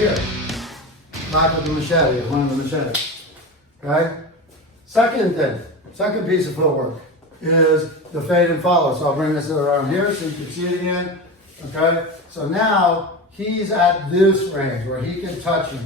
here. Back with the machete, one of the machetes. Okay? Second piece of footwork is the fade and follow. So I'll bring this around here so you can see it again. Okay? So now he's at this range where he can touch me.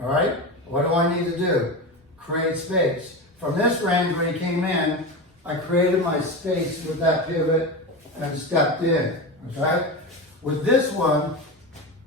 Alright? What do I need to do? Create space. From this range when he came in, I created my space with that pivot and stepped in. Okay? With this one,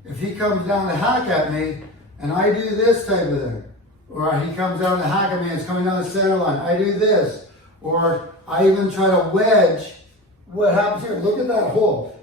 if he comes down to hack at me and I do this type of thing, or he comes down to hack at me and it's coming down the center line, I do this, or I even try to wedge, what happens here? Look at that hole.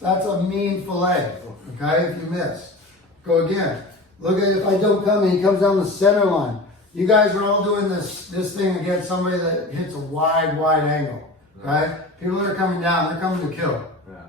That's a mean fillet, okay, if you miss. Go again. Look at it, if I don't come in, he comes down the center line. You guys are all doing this thing against somebody that hits a wide angle, okay? People that are coming down, they're coming to kill,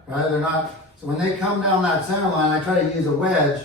right? They're not, so when they come down that center line, I try to use a wedge,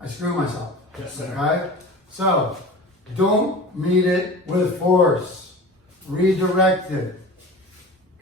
I screw myself, okay? So, don't meet it with force. Redirect it,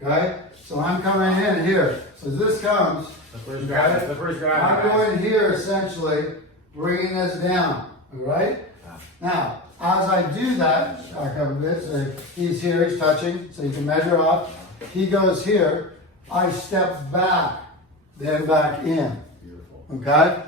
okay? So I'm coming in here. So this comes, the first grab, I'm going here essentially, bringing this down, all right? Now, as I do that, I come this, so he's here, he's touching, so you can measure off. He goes here, I step back, then back in. Beautiful. Okay?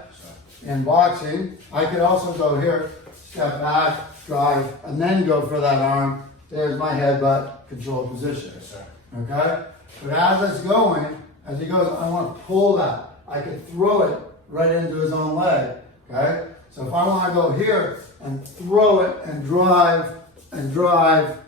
In boxing, I could also go here, step back, drive, and then go for that arm. There's my headbutt control position. Yes, sir. Okay? But as it's going, as he goes, I want to pull that. I can throw it right into his own leg. Okay? So if I want to go here and throw it and drive,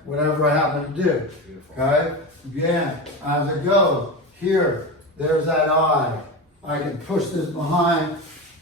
whatever I happen to do. Beautiful. Okay? Again, as it goes, here, there's that eye. I can push this behind.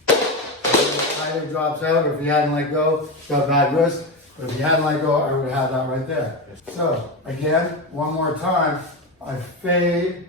It drops out, or if he hadn't let go, it's got a bad wrist. But if he hadn't let go, I would have had that right there. So, again, one more time. I fade,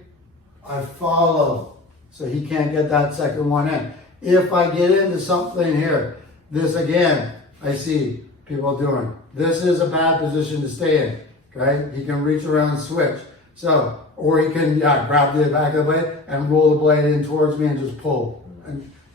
I follow. So he can't get that second one in. If I get into something here, this again, I see people doing. This is a bad position to stay in. Okay? He can reach around and switch. So, or he can grab the back of the blade and roll the blade in towards me and just pull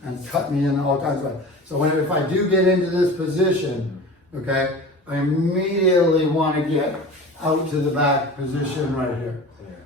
and cut me in all kinds of ways. So if I do get into this position, okay, I immediately want to get out to the back position right here.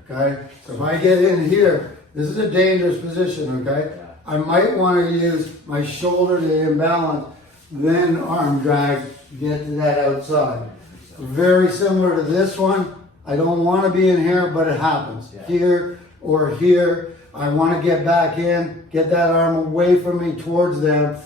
Okay? So if I get in here, this is a dangerous position, okay? I might want to use my shoulder to imbalance, then arm drag, get to that outside. Very similar to this one. I don't want to be in here, but it happens. Here or here. I want to get back in, get that arm away from me towards them,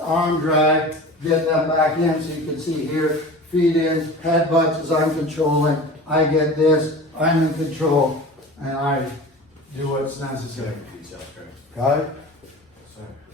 arm drag, get them back in so you can see here, feet in, headbutts as I'm controlling. I get this, I'm in control, and I do what's necessary. Okay?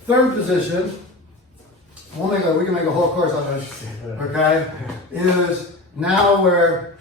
Third position, we can make a whole course on this, okay, is now we're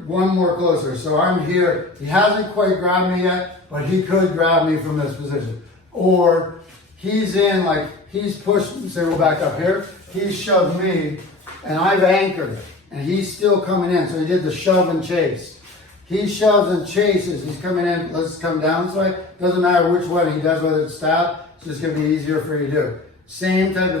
one more closer. So I'm here, he hasn't quite grabbed me yet, but he could grab me from this position. Or he's in, like he's pushed, say we're back up here, he's shoved me, and I've anchored, and he's still coming in. So he did the shove and chase. He shoves and chases, he's coming in, let's come down this way. Doesn't matter which one he does, whether it's stab, it's just gonna be easier for you to do. Same type of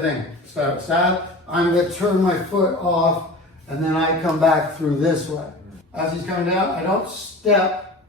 thing, stab, I'm gonna turn my foot off, and then I come back through this way. As he's coming down, I don't step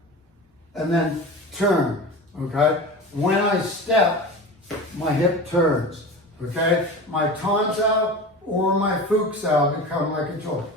and then turn, okay? When I step, my hip turns, okay? My taunts out or my fooks out become my control.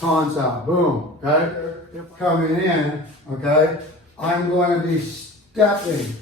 Taunts out, boom, okay? Coming in, okay? I'm going to be stepping,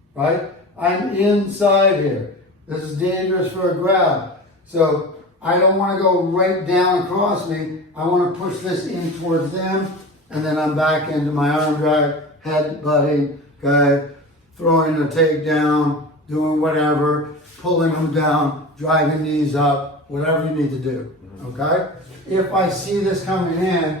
right? I'm inside here. This is dangerous for a grab. So I don't want to go right down across me. I want to push this in towards them, and then I'm back into my arm drag, head butting, okay? Throwing a takedown, doing whatever, pulling them down, driving knees up, whatever you need to do, okay? If I see this coming in,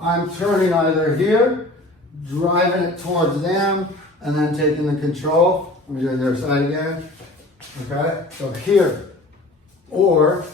I'm turning either here, driving it towards them, and then taking the control. Let me do the other side again, okay? So here, or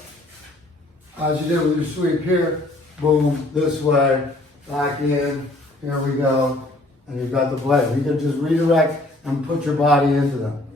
as you did with your sweep here, boom, this way, back in, here we go, and you've got the blade. You can just redirect and put your body into them.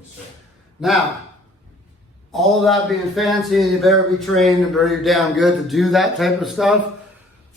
Now, all that being fancy, and you better be trained and very damn good to do that type of stuff,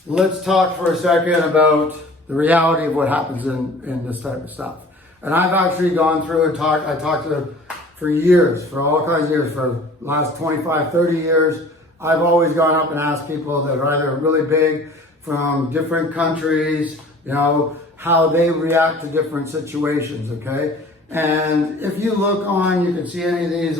let's talk for a second about the reality of what happens in this type of stuff. And I've actually gone through and I talked to them for years, for all kinds of years, for the last 25, 30 years. I've always gone up and asked people that are either really big from different countries, you know, how they react to different situations, okay? And if you look on, you can see any of these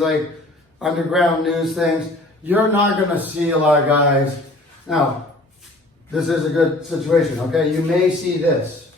like underground news things, you're not gonna see a lot of guys. Now, this is a good situation, okay? You may see this.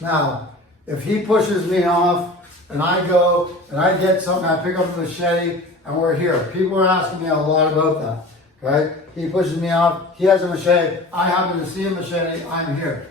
Now, if he pushes me off and I go and I get something, I pick up a machete and we're here. People are asking me a lot about that, okay? He pushes me off, he has a machete, I happen to see a machete, I'm here.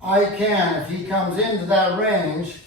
I can, if he comes into that range,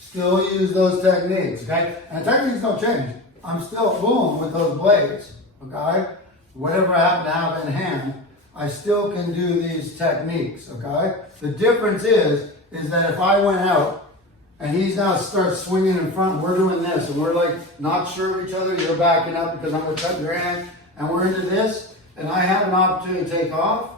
still use those techniques, okay? And techniques don't change. I'm still boom with those blades, okay? Whatever I happen to have in hand, I still can do these techniques, okay? The difference is that if I went out and he's now starts swinging in front, we're doing this, and we're like not sure of each other, you're backing up because I'm gonna cut your hand, and we're into this, and I had an opportunity to take off,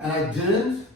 and I didn't,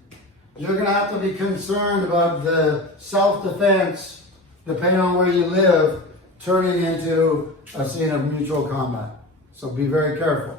you're gonna have to be concerned about the self-defense, depending on where you live, turning into a scene of mutual combat. So be very careful.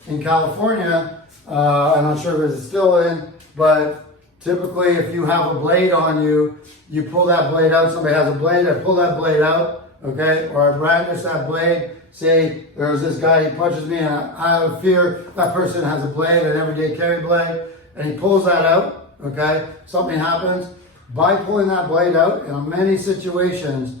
In California, I'm not sure if it's still in, but typically if you have a blade on you, you pull that blade out, somebody has a blade, I pull that blade out, okay? Or I brandish that blade, say there's this guy, he punches me and I have a fear that person has a blade, an everyday carry blade, and he pulls that out, okay? Something happens. By pulling that blade out, in many situations,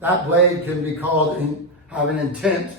that blade can be called have an intent,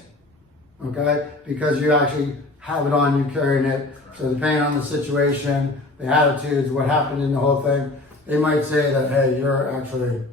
okay? Because you actually have it on you carrying it. So depending on the situation, the attitudes, what happened in the whole thing, they might say that, hey, you're actually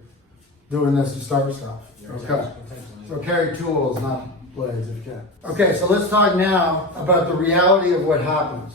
doing this to start stuff. Okay. So carry tools, not blades if you can. Okay, so let's talk now about the reality of what happens.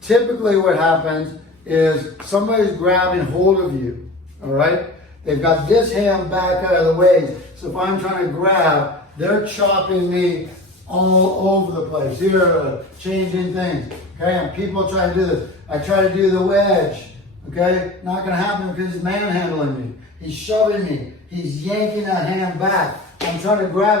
Typically what happens is somebody's grabbing hold of you, all right? They've got this hand back out of the way. So if I'm trying to grab, they're chopping me all over the place. Here, changing things, okay? And people try to do this. I try to do the wedge, okay? Not gonna happen because he's manhandling me. He's shoving me. He's yanking that hand back. I'm trying to grab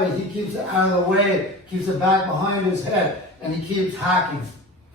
it. He keeps it out of the way, keeps it back behind his head, and he keeps hacking,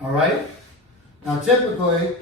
all right? Now, typically,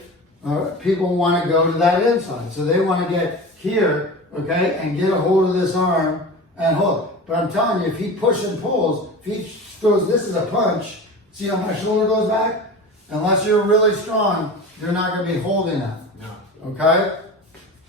people want to go to that inside. So they want to get here, okay, and get a hold of this arm and hook. But I'm telling you, if he pushes and pulls, if he throws this as a punch, see how my shoulder goes back? Unless you're really strong, you're not going to be holding that. No. Okay?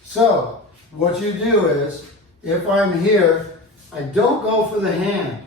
So, what you do is, if I'm here, I don't go for the hand.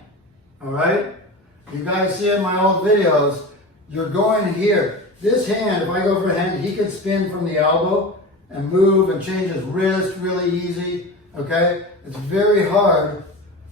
All right? You guys see in my old videos, you're going here. This hand, if I go for a hand, he can spin from the elbow and move and change his wrist really easy. Okay? It's very hard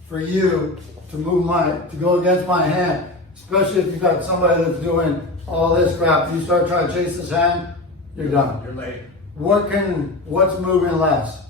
for you to to go against my hand, especially if you've got somebody that's doing all this crap. You start trying to chase this hand, you're done. You're late. What's moving less?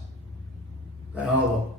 The elbow.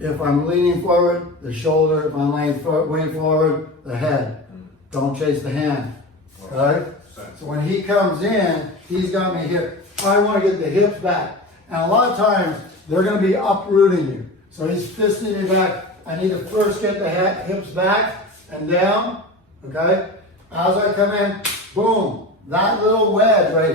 If I'm leaning forward, the shoulder. If I'm way forward, the head. Don't chase the hand. Alright? So when he comes in, he's got me here. I want to get the hips back. And a lot of times, they're going to be uprooting you. So he's fisting me back. I need to first get the hips back and down. Okay? As I come in, boom. That little wedge right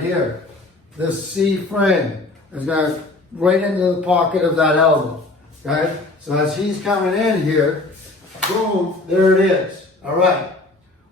here, this C frame, is going to right into the pocket of that elbow. Okay? So as he's coming in here, boom, there it is. All right.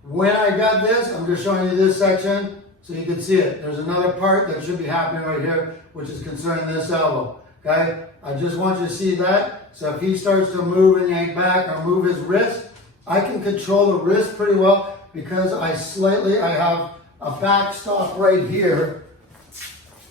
When I got this, I'm just showing you this section so you can see it. There's another part that should be happening right here, which is concerning this elbow. Okay? I just want you to see that. So if he starts to move and yank back or move his wrist, I can control the wrist pretty well because I have a backstop right here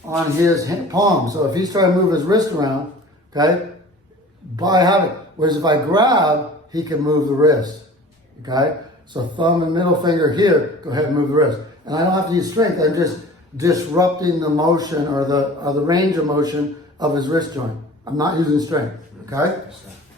on his palm. So if he's trying to move his wrist around, okay, by having, whereas if I grab, he can move the wrist. Okay? So thumb and middle finger here, go ahead and move the wrist. And I don't have to use strength, I'm just disrupting the motion or the range of motion of his wrist joint. I'm not using strength, okay?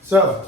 So,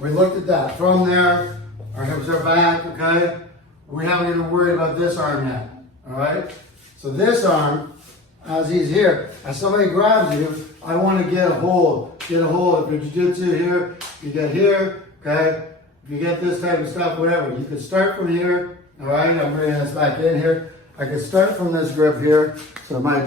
We looked at that. From there, our hips are back, okay? We haven't even worried about this arm yet, all right? So this arm, as he's here, as somebody grabs you, I want to get a hold. Get a hold. If you're jiu-jitsu here, you get here, okay? If you get this type of stuff, whatever. You can start from here, all right? I'm bringing this back in here. I can start from this grip here, so my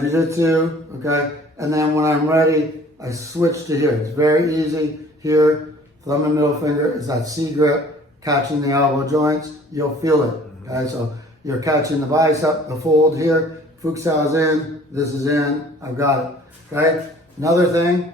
jiu-jitsu, okay? And then when I'm ready, I switch to here. It's very easy. Here, thumb and middle finger is that C grip, catching the elbow joints. You'll feel it, okay? So you're catching the bicep, the fold here. Fukusawa's in, this is in, I've got it, okay? Another thing,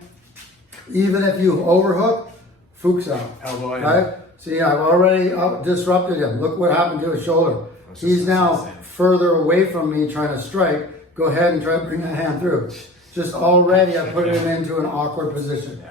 even if you overhook, Fukusawa, elbow in. right? See, I've already disrupted him. Look what happened to his shoulder. He's now further away from me trying to strike. Go ahead and try to bring that hand through. Just already I put him into an awkward position,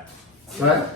right?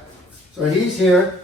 So he's here.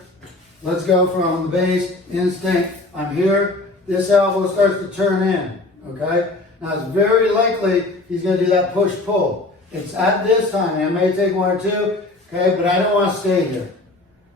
Let's go from the base, instinct. I'm here. This elbow starts to turn in, okay? Now it's very likely he's going to do that push-pull. It's at this time. I may take one or two, okay, but I don't want to stay here.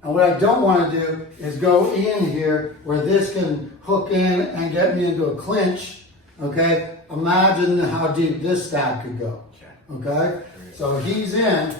And what I don't want to do is go in here where this can hook in and get me into a clinch, okay? Imagine how deep this stab could go, okay? So he's in.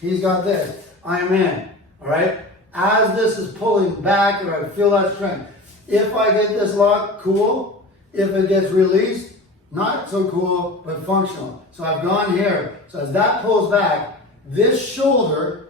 He's got this. I'm in, all right? As this is pulling back and I feel that strength, if I get this lock, cool. If it gets released, not so cool, but functional. So I've gone here. So as that pulls back, this shoulder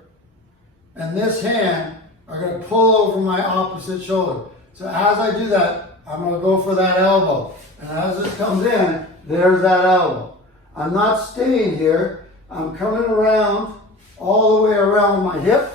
and this hand are going to pull over my opposite shoulder. So as I do that, I'm going to go for that elbow. And as this comes in, there's that elbow. I'm not staying here. I'm coming around, all the way around my hips.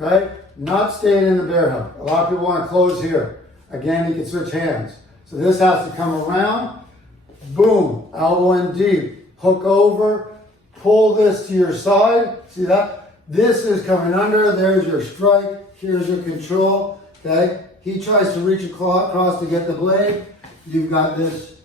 Okay? Not staying in the bear hug. A lot of people want to close here. Again, you can switch hands. So this has to come around. Boom, elbow in deep, hook over, pull this to your side. See that? This is coming under. There's your strike. Here's your control. Okay? He tries to reach across to get the blade. You've got this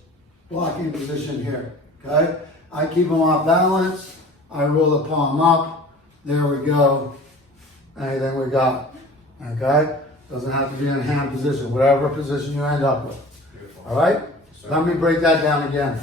blocking position here. Okay? I keep him off balance. I roll the palm up. There we go. Anything we got. Okay? Doesn't have to be in hand position. Whatever position you end up with. Beautiful. All right? Let me break that down again.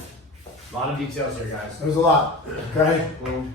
A lot of details here, guys. There's a lot, okay?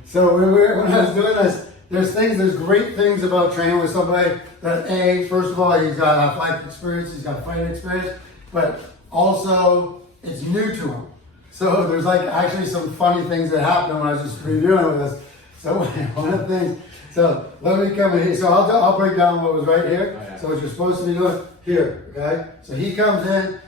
So when I was doing this, there's great things about training with somebody that first of all, he's got athletic experience, he's got fight experience, but also it's new to him. So there's like actually some funny things that happened when I was just reviewing with this. So one of the things, so let me come in here. So I'll break down what was right here. Oh, yeah. So what you're supposed to be doing here, okay? So he comes in.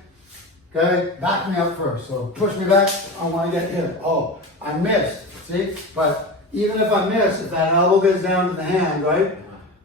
Okay, back me up first. So push me back. I want to get hit. Oh, I missed. See? But even if I miss, if that elbow gets down to the hand, right?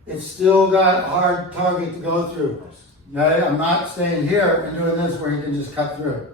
It's still got a hard target to go through. Okay? I'm not staying here and doing this where you can just cut through.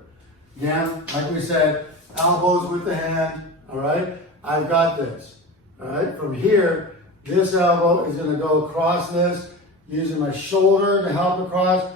Again, like we said, elbows with the hand. All right? I've got this. All right? From here, this elbow is going to go across this, using my shoulder to help across.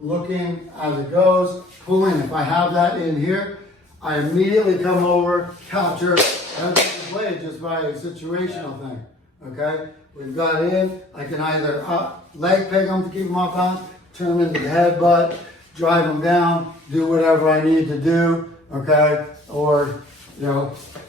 Looking as it goes, pulling. If I have that in here, I immediately come over, capture, and the blade just by a situational thing. Okay? We've got in. I can either leg peg them to keep them off balance, turn them into the headbutt, drive them down, do whatever I need to do. Okay? Or,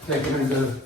take them into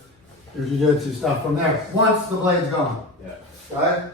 your jiu-jitsu stuff from there. Once the blade's gone. Yeah. Right?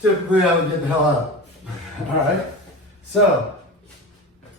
Typically, I would get the hell out. All right? So,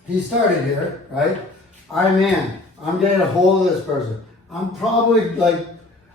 he started here, right? I'm in. I'm getting a hold of this person. I'm probably like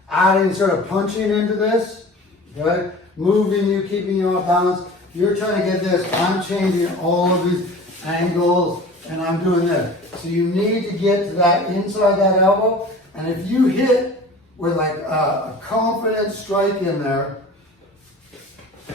adding sort of punching into this, okay? Moving you, keeping you off balance. You're trying to get this. I'm changing all of these angles and I'm doing this. So you need to get to that inside that elbow. And if you hit with like a confident strike in there,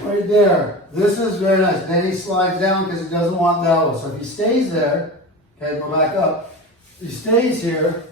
right there. This is very nice. Then he slides down because he doesn't want the elbow. So if he stays there, okay, go back up. If he stays here,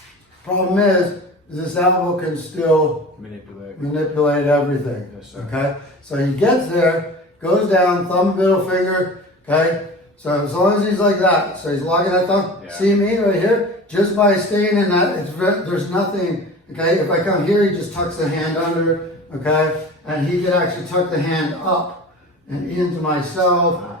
problem is this elbow can still manipulate everything. Yes, sir. Okay? So he gets there, goes down, thumb, middle finger, okay? So as long as he's like that, so he's locking that thumb. Yeah. See me right here? Just by staying in that, there's nothing, okay? If I come here, he just tucks the hand under. okay? And he could actually tuck the hand up and into myself,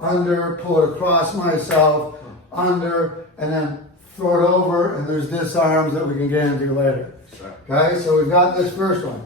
under, pull it across myself, under, and then throw it over, and there's disarms that we can get into later. Okay, so we've got this first one.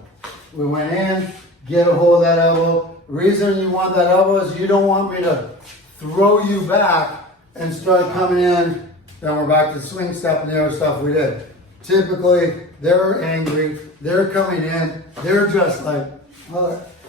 We went in, get a hold of that elbow. The reason you want that elbow is you don't want me to throw you back and start coming in. Then we're back to the swing step and the other stuff we did. Typically, they're angry, they're coming in, they're just like,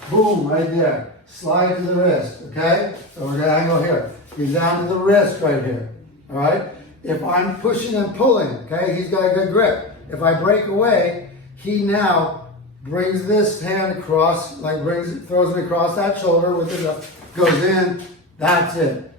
boom, right there. Slide to the wrist, okay? So we're gonna angle here. He's down to the wrist right here, all right? If I'm pushing and pulling, okay, he's got a good grip. If I break away, he now brings this hand across, like throws it across that shoulder with it, goes in, that's it.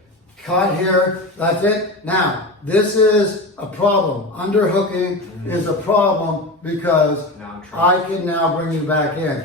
Cut here, that's it. Now, this is a problem. Underhooking is a problem because I can now bring you back in.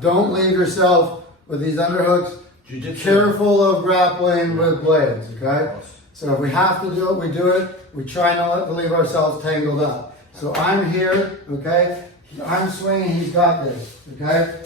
Don't leave yourself with these underhooks. Be careful of grappling with blades, okay? So if we have to do it, we do it. We try not to leave ourselves tangled up. So I'm here, okay? I'm swinging, he's got this, okay?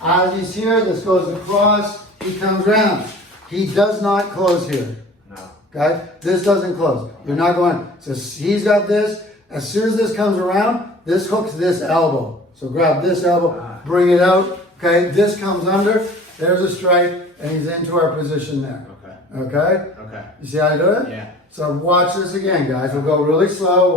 As he's here, this goes across, he comes around. He does not close here. No. Okay? This doesn't close. You're not going, so he's got this. As soon as this comes around, this hooks this elbow. So grab this elbow, bring it out, okay? This comes under, there's a strike, and he's into our position there. Okay? Okay? Okay. You see how I do it? Yeah. So watch this again, guys. We'll go really slow,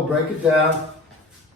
we'll break it down.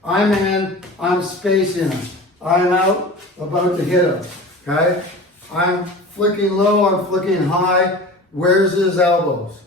I'm in, I'm spacing him. I'm out, about to hit him, okay? I'm flicking low, I'm flicking high. Where's his elbows?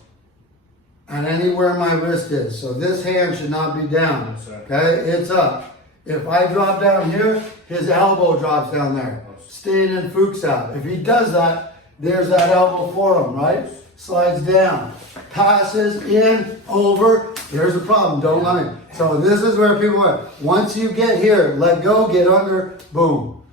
And anywhere my wrist is. So this hand should not be down, okay? It's up. If I drop down here, his elbow drops down there. Staying in Fuchs out. If he does that, there's that elbow for him, right? Slides down. Passes in, over. Here's the problem, don't let me. So this is where people are. Once you get here, let go, get under, boom.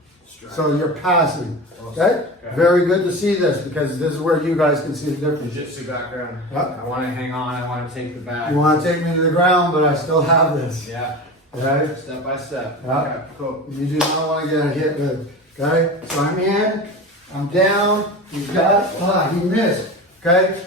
So you're passing, okay? Very good to see this because this is where you guys can see the difference. Jiu-jitsu background. Yep. I want to hang on, I want to take the back. You want to take me to the ground, but I still have this. Yeah. Okay? Step by step. Yeah. Okay, cool. You do not want to get hit with, okay? So I'm in, I'm down, he's got, he missed, okay?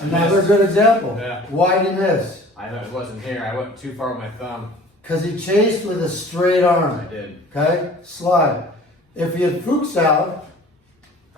Another good example. Yeah. Why did he miss? I know it wasn't here. I went too far with my thumb. Because he chased with a straight arm. I did. Okay? Slide. If he had Fuchs out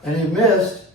and he missed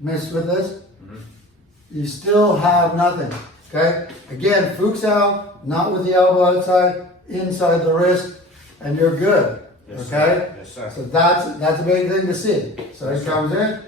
with this, you still have nothing. Okay? Again, Fuchs out, not with the elbow outside, inside the wrist, and you're good. Yes, okay? Sir. Yes, sir. So that's a big thing to see. So he comes in.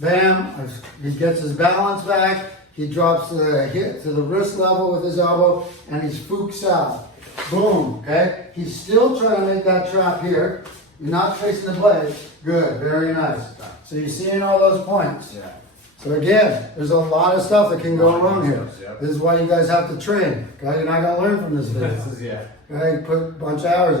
Bam, he gets his balance back, he drops the hit to the wrist level with his elbow, and he's Fuchs out. Boom, okay? He's still trying to make that trap here. You're not tracing the blade. Good, very nice. So you're seeing all those points. Yeah. So again, there's a lot of stuff that can go wrong here. This is why you guys have to train. Okay? You're not going to learn from this video. Okay? Put a bunch of hours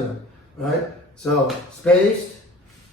in, right? So, spaced,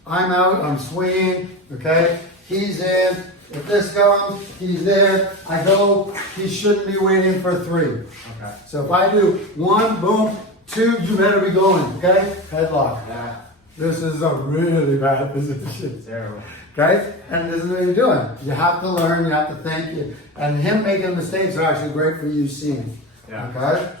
I'm out, I'm swinging, okay? He's in. If this comes, he's there. I go. He shouldn't be waiting for 3. Okay. So if I do 1, boom, 2, you better be going. Okay? Headlock. Yeah. This is a really bad position. Terrible. Okay? And this is what you're doing. You have to learn. You have to think. And him making mistakes are actually great for you seeing. Yeah. Okay? It's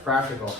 practical.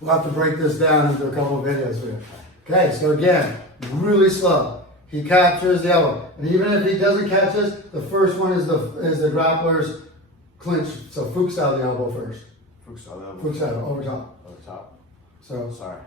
We'll have to break this down into a couple of videos here. Okay? So again, really slow. He captures the elbow. And even if he doesn't catch this, the first one is the grappler's clinch. So Fuchs out the elbow first. Fuchs out the elbow. Fuchs out, over top. Over top. So sorry.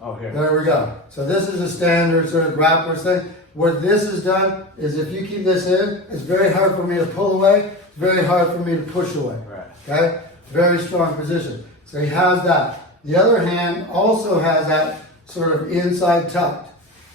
Oh, here. There we go. So this is a standard sort of grappler's thing. What this has done is if you keep this in, it's very hard for me to pull away. It's very hard for me to push away. Right. Okay? Very strong position. So he has that. The other hand also has that sort of inside tucked.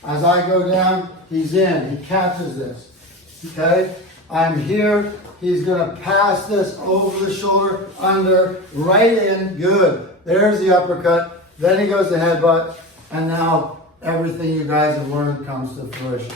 As I go down, he's in. He catches this. Okay? I'm here. He's going to pass this over the shoulder, under, right in. Good. There's the uppercut. Then he goes to headbutt. And now everything you guys have learned comes to fruition.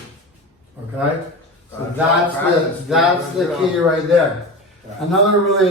Okay? So that's the key right there. Another really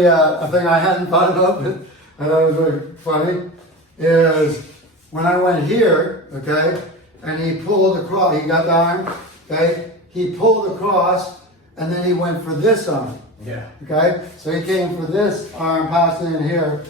thing I hadn't thought about, but I thought it was really funny, is when I went here, okay, and he pulled across. He got the arm, okay? He pulled across, and then he went for this arm. Yeah. Okay? So he came for this arm, passed in here.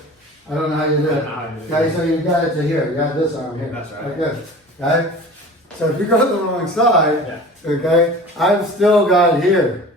I don't know how you did it. Okay, so you got it to here. You got this arm here. That's right. Like this. Okay? So if you go to the wrong side, Yeah. okay, I've still got here.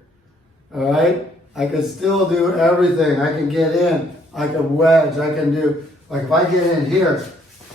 Alright? I can still do everything. I can get in. I can wedge. I can do, like if I get in here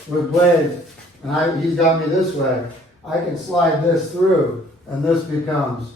with blades, and he's got me this way, I can slide this through, and this becomes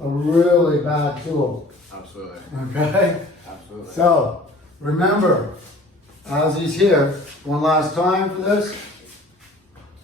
a really bad tool. Absolutely. Okay? Absolutely. So, remember, as he's here, one last time for this.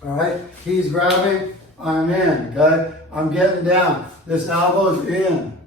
Alright? He's grabbing, I'm in, okay? I'm getting down. This elbow's in.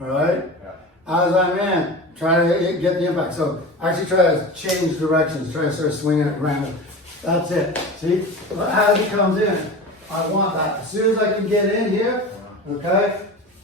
Alright? Yeah. As I'm in, trying to get the impact. So, actually try to change directions. Try to start swinging at random. That's it. See? As he comes in, I want that. As soon as I can get in here, okay?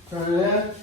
Turn it in. As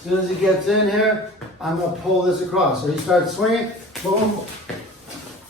soon as he gets in here, I'm going to pull this across. So he starts swinging, boom,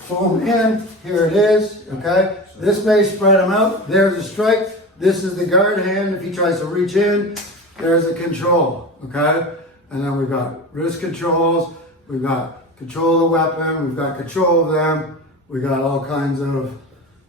boom, in. Here it is, okay? This may spread him out. There's a strike. This is the guard hand. If he tries to reach in, there's the control, okay? And then we've got wrist controls. We've got control of the weapon. We've got control of them. We got all kinds of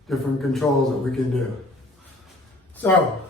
different controls that we can do. So,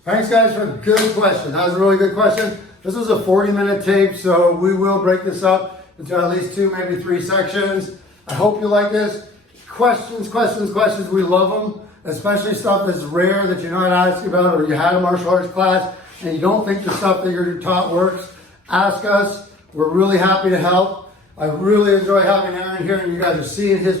thanks guys for a good question. That was a really good question. This was a 40-minute tape, so we will break this up into at least 2, maybe 3 sections. I hope you like this. Questions, questions, questions. We love them, especially stuff that's rare that you're not asking about, or you had a martial arts class and you don't think the stuff that you're taught works. Ask us. We're really happy to help. I really enjoy having Aaron here, and you guys are seeing his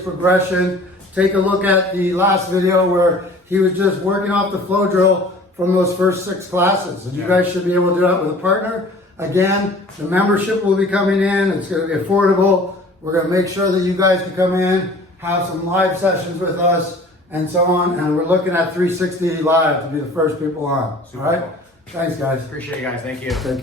progression. Take a look at the last video where he was just working off the flow drill from those first 6 classes. And you guys should be able to do that with a partner. Again, the membership will be coming in. It's going to be affordable. We're going to make sure that you guys can come in, have some live sessions with us, and so on. And we're looking at 360 live to be the first people on. Super all right? cool. Thanks, guys. Appreciate you guys. Thank you. Take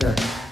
care.